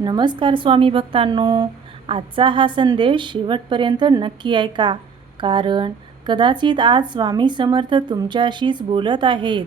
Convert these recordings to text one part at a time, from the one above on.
नमस्कार स्वामी भक्तांनो, आजचा हा संदेश शेवटपर्यंत नक्की ऐका, कारण कदाचित आज स्वामी समर्थ तुमच्याशीच बोलत आहेत.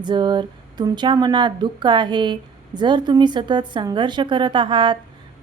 जर तुमच्या मनात दुःख आहे, जर तुम्ही सतत संघर्ष करत आहात,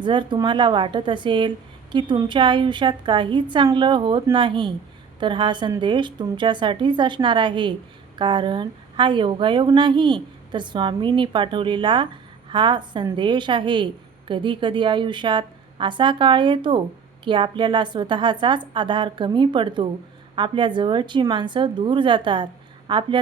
जर तुम्हाला वाटत असेल की तुमच्या आयुष्यात काहीच चांगलं होत नाही, तर हा संदेश तुमच्यासाठीच असणार आहे. कारण हा योगायोग नाही, तर स्वामींनी पाठवलेला हा संदेश आहे. कधी कधी आयुष्यात असा काळ येतो की आपल्याला स्वतःचाच आधार कमी पडतो, आपल्या जवळची माणसं दूर जातात, आपल्या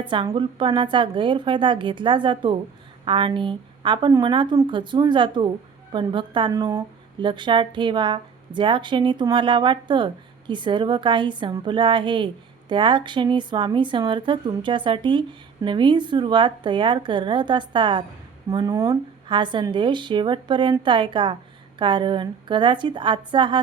चांगुलपणाचा गैरफायदा घेतला जातो आणि आपण मनातून खचून जातो. पण भक्तांनो, लक्षात ठेवा, ज्या क्षणी तुम्हाला वाटतं की सर्व काही संपलं आहे, त्या क्षणी स्वामी समर्थ तुमच्यासाठी नवीन सुरुवात तयार करत असतात. म्हणून हा संदेश शेवटपर्यंत ऐका, कारण कदाचित आजचा हा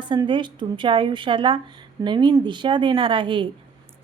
संदेश तुमच्या आयुष्याला नवीन दिशा देणार आहे.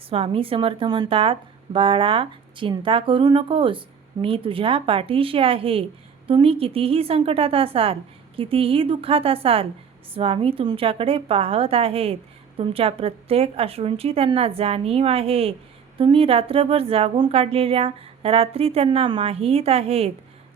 स्वामी समर्थ म्हणतात, बाळा, चिंता करू नकोस, मी तुझ्या पाठीशी आहे. तुम्ही कितीही संकटात असाल, कितीही दुःखात असाल, स्वामी तुमच्याकडे पाहत आहेत. तुमच्या प्रत्येक अश्रूंची त्यांना जाणीव आहे. तुम्ही रात्रभर जागून काढलेल्या रात्री त्यांना माहीत आहेत.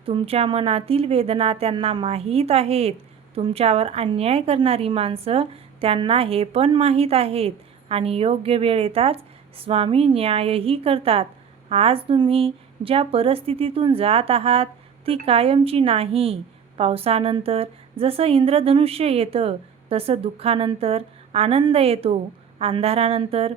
तुमच्या मनातील वेदना त्यांना माहीत आहेत. तुमच्यावर अन्याय करणारी माणसं त्यांना हे पण माहीत आहेत आणि योग्य वेळ येताच स्वामी न्यायही करतात. आज तुम्ही ज्या परिस्थितीतून जात आहात ती कायमची नाही. पावसानंतर जसं इंद्रधनुष्य येतं, तसं दुःखानंतर आनंद येतो, अंधारानंतर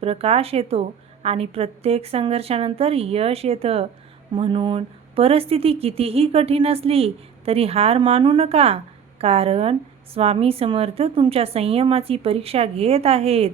प्रकाश येतो आणि प्रत्येक संघर्षानंतर यश येतं. म्हणून परिस्थिती कितीही कठीण असली तरी हार मानू नका, कारण स्वामी समर्थ तुमच्या संयमाची परीक्षा घेत आहेत.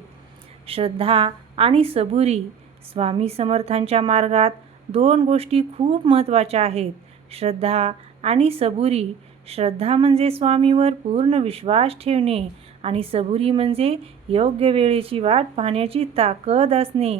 श्रद्धा आणि सबुरी. स्वामी समर्थांच्या मार्गात दोन गोष्टी खूप महत्त्वाच्या आहेत, श्रद्धा आणि सबुरी. श्रद्धा म्हणजे स्वामीवर पूर्ण विश्वास ठेवणे आणि सबुरी म्हणजे योग्य वेळेची वाट पाहण्याची ताकद असणे.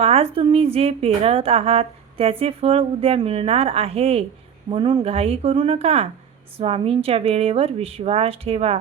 आज तुम्ही जे पेरत आहात त्याचे फळ उद्या मिळणार आहे, म्हणून घाई करू नका. स्वामींच्या वेळेवर विश्वास ठेवा.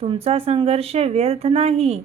तुमचा संघर्ष व्यर्थ नाही.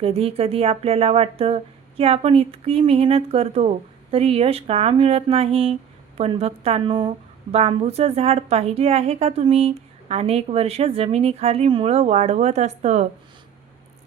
कधी कधी आपल्याला वाटतं की आपण इतकी मेहनत करतो तरी यश का मिळत नाही. पण भक्तांनो, बांबूचं झाड पाहिले आहे का तुम्ही? अनेक वर्ष जमिनीखाली मुळं वाढवत असतं,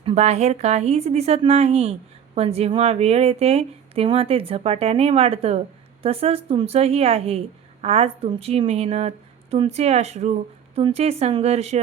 बाहेर काहीच दिसत नाही, पण जेव्हा वेळ येते तेव्हा ते झपाट्याने वाढतं. तसंच तुमचंही आहे. आज तुमची मेहनत, तुमचे अश्रू, तुमचे संघर्ष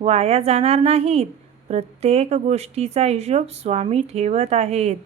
वाया जाणार नाहीत. प्रत्येक गोष्टीचा हिशोब स्वामी ठेवत आहेत.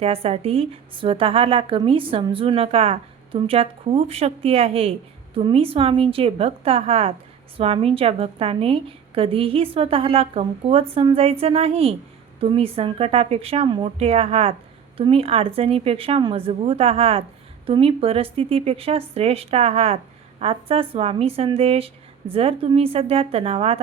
त्यासाठी स्वतःला कमी समजू नका. तुमच्यात खूप शक्ती आहे. तुम्ही स्वामींचे भक्त आहात. स्वामींच्या भक्ताने कधीही स्वतःला कमकुवत समजायचं नाही. तुम्ही संकटापेक्षा मोठे आहात. तुम्ही अडचणीपेक्षा मजबूत आहात. तुम्ही परिस्थितीपेक्षा श्रेष्ठ आहात. आजचा स्वामी संदेश, जर तुम्ही सध्या तणावात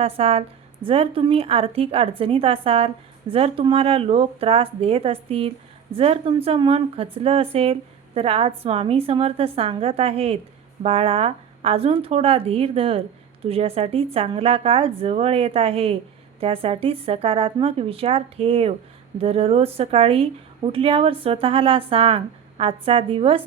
असाल, जर तुम्ही आर्थिक अडचणीत असाल, जर तुम्हाला लोक त्रास देत असतील, जर तुमचं मन खचलं असेल, तर आज स्वामी समर्थ सांगत आहेत, बाळा, अजून थोडा धीर धर. तुझ्यासाठी चांगला काळ जवळ येत आहे. त्यासाठी सकारात्मक विचार ठेव. दररोज सकाळी उठल्यावर स्वतःला सांग, आजचा दिवस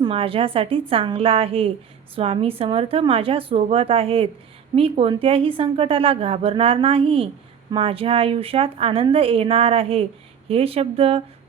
माझ्यासाठी चांगला आहे. स्वामी समर्थ माझ्यासोबत आहेत. मी कोणत्याही संकटाला घाबरणार नाही. माझ्या आयुष्यात आनंद येणार आहे. हे शब्द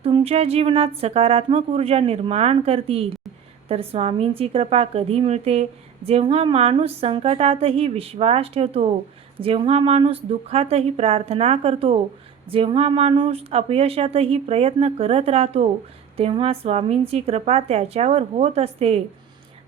तुमच्या जीवनात सकारात्मक ऊर्जा निर्माण करतील. तर स्वामींची कृपा कधी मिळते? जेव्हा माणूस संकटातही विश्वास ठेवतो, जेव्हा माणूस दुःखातही प्रार्थना करतो, जेव्हा माणूस अपयशातही प्रयत्न करत राहतो, तेव्हा स्वामींची कृपा त्याच्यावर होत असते.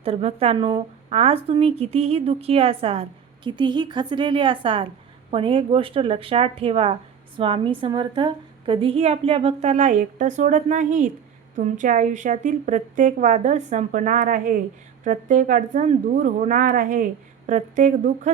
तर भक्तांनो, आज तुम्ही कितीही दुःखी असाल, कितीही खचलेले असाल, पण एक गोष्ट लक्षात ठेवा, स्वामी समर्थ कधीही आपल्या भक्ताला एकटं सोडत नाहीत. तुमच्या आयुष्यातील प्रत्येक वादळ संपणार आहे, प्रत्येक अडचण दूर होणार आहे, प्रत्येक दुःख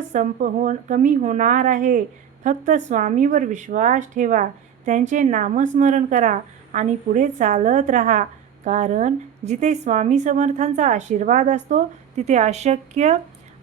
कमी होणार आहे. फक्त स्वामीवर विश्वास ठेवा, त्यांचे नामस्मरण करा आणि पुढे चालत राहा. कारण जिथे स्वामी समर्थांचा आशीर्वाद असतो तिथे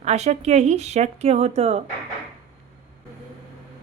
अशक्यही शक्य होतं.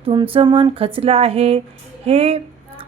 तुमचं मन खचलं आहे हे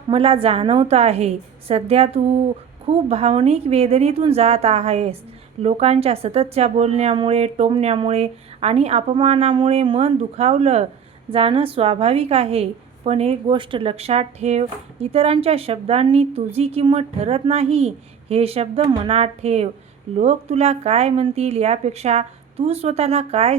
मला जाणवतं आहे. सध्या तू खूप भावनिक वेदनेतून जात आहेस. लोकांच्या सततच्या बोलण्यामुळे, टोमण्यामुळे आणि अपमानामुळे मन दुखावलं जाणं स्वाभाविक आहे. पण एक गोष्ट लक्षात ठेव, इतरांच्या शब्दांनी तुझी किंमत ठरत नाही. हे शब्द मनात ठेव. लोक तुला काय म्हणतील यापेक्षा तू स्वतःला काय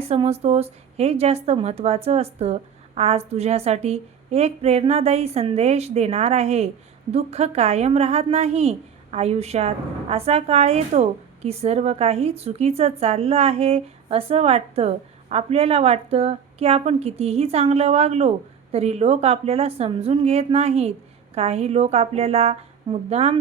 समजतोस हे जास्त महत्त्वाचं असतं. आज तुझ्यासाठी एक प्रेरणादायी संदेश देणार आहे. दुःख कायम राहत नाही. आयुष्यात असा काळ येतो की सर्व काही चुकीचं चाललं आहे असं वाटतं. आपल्याला वाटतं की आपण कितीही चांगलं वागलो तरी लोक आपल्याला समजून घेत नाहीत. काही लोक आपल्याला मुद्दाम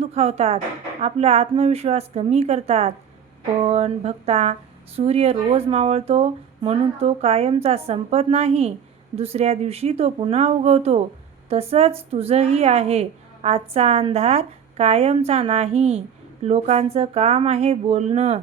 दुखावतात, आपला आत्मविश्वास कमी करतात. पण भक्ता, सूर्य रोज मावळतो म्हणून तो कायमचा संपत नाही. दुसऱ्या दिवशी तो पुन्हा उगवतो. तसंच तुझंही आहे. आजचा अंधार कायमचा नाही. लोकांचं काम आहे बोलणं.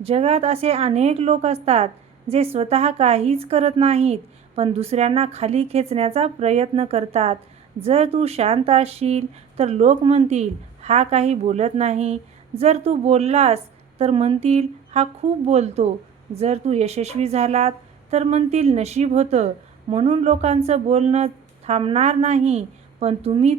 जगात असे अनेक लोक असतात जे स्वतः काहीच करत नाहीत पण दुसऱ्यांना खाली खेचण्याचा प्रयत्न करतात. जर तू शांत असशील तर लोक म्हणतील हा काही बोलत नाही. जर तू बोललास तर म्हणतील हा खूप बोलतो. जर तू यशस्वी झालात तर म्हणतील नशीब होतं. म्हणून लोकांचं बोलणं थांबणार नाही पण तुम्ही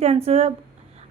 त्यांचं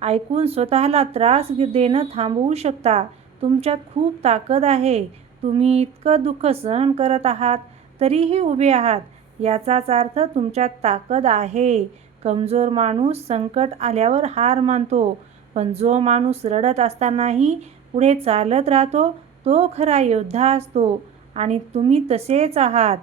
ऐकून स्वतःला त्रास देणं थांबवू शकता. तुमच्यात खूप ताकद आहे. तुम्ही इतकं दुःख सहन करत आहात तरीही उभे आहात. याचाच अर्थ तुमच्यात ताकद आहे. कमजोर माणूस संकट आल्यावर हार मानतो पण जो माणूस रडत असतानाही पुढे चालत राहतो तो खरा योद्धा असतो. आणि तुम्ही तसेच आहात.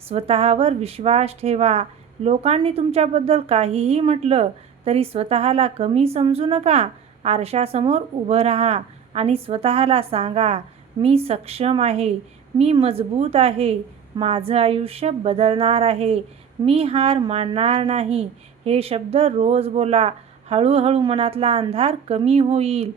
स्वतःवर विश्वास ठेवा. लोकांनी तुमच्याबद्दल काहीही म्हटलं तरी स्वतःला कमी समजू नका. आरशासमोर उभं राहा आणि स्वतःला सांगा, मी सक्षम आहे, मी मजबूत आहे, माझं आयुष्य बदलणार आहे, मी हार मानणार नाही. हे शब्द रोज बोला. हळूहळू मनातला अंधार कमी होईल.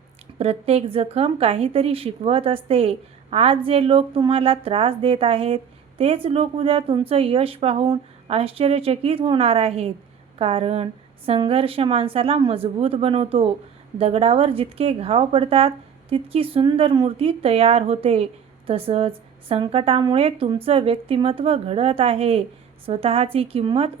प्रत्येक जखम काहीतरी शिकवत असते. आज जे लोक तुम्हाला त्रास देत आहेत तेच लोक उद्या तुमचं यश पाहून आश्चर्यचकित होणार आहेत. कारण संघर्ष माणसाला मजबूत बनवतो. दगडावर जितके घाव पडतात तितकी सुंदर मूर्ती तयार होते. तसंच संकटामुळे तुमचं व्यक्तिमत्व घडत आहे. स्वतःची किंमत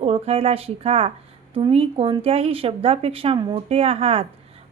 ओळखायला शिका. तुम्ही कोणत्याही शब्दापेक्षा मोठे आहात.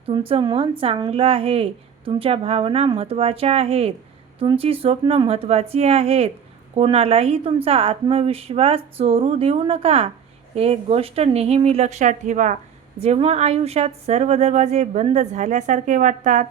तुमचं मन चांगलं आहे. तुमच्या भावना महत्त्वाच्या आहेत. तुमची स्वप्न महत्त्वाची आहेत. कोणालाही तुमचा आत्मविश्वास चोरू देऊ नका. एक गोष्ट नेहमी लक्षात ठेवा, जेव्हा आयुष्यात सर्व दरवाजे बंद झाल्यासारखे वाटतात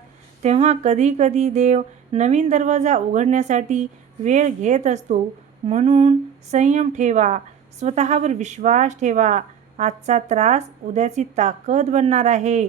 तेव्हा कधीकधी देव नवीन दरवाजा उघडण्यासाठी वेळ घेत असतो. म्हणून संयम ठेवा. स्वतःवर विश्वास ठेवा. आजचा त्रास उद्याची ताकद बनणार आहे.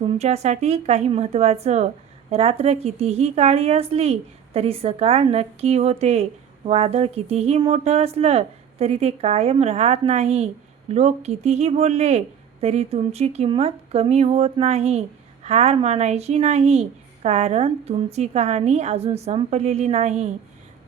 तुमच्यासाठी काही महत्त्वाचं. रात्र कितीही काळी असली तरी सकाळ नक्की होते. वादळ कितीही मोठं असलं तरी ते कायम राहत नाही. लोक कितीही बोलले तरी तुमची किंमत कमी होत नाही. हार मानायची नाही कारण तुमची कहाणी अजून संपलेली नाही.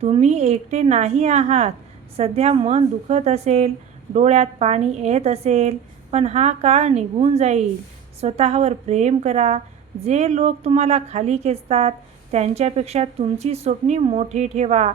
तुम्ही एकटे नाही आहात. सध्या मन दुखत असेल, डोळ्यात पाणी येत असेल पण हा काळ निघून जाईल. स्वतःवर प्रेम करा. जे लोक तुम्हाला खाली खेचतात त्यांच्यापेक्षा तुमची स्वप्ने मोठी ठेवा.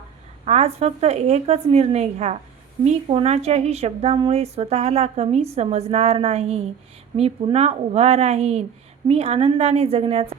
आज फक्त एकच निर्णय घ्या, मी कोणाच्याही शब्दामुळे स्वतःला कमी समजणार नाही. मी पुन्हा उभा राहीन. मी आनंदाने जगण्याचा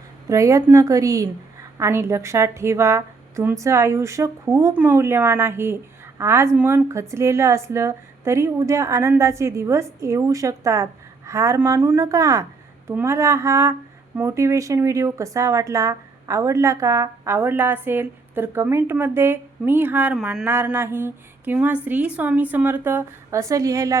प्रयत्न करीन. आणि लक्षात ठेवा, तुमचं आयुष्य खूप मौल्यवान आहे. आज मन खचलेलं असलं तरी उद्या आनंदाचे दिवस येऊ शकतात. हार मानू नका. तुम्हाला हा मोटिवेशन व्हिडिओ कसा वाटला? आवडला का? आवडला असेल तर कमेंटमध्ये मी हार मानणार नाही किंवा श्री स्वामी समर्थ असं लिहायला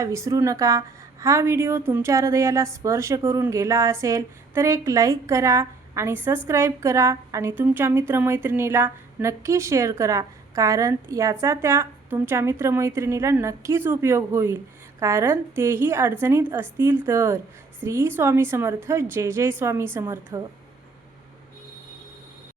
विसरू नका. हा व्हिडिओ तुमच्या हृदयाला स्पर्श करून गेला असेल तर एक लाईक करा आणि सबस्क्राईब करा आणि तुमच्या मित्रमैत्रिणीला नक्की शेअर करा. कारण याचा त्या तुमच्या मित्रमैत्रिणीला नक्कीच उपयोग होईल. कारण तेही अडचणीत असतील तर. श्री स्वामी समर्थ. जय जय स्वामी समर्थ.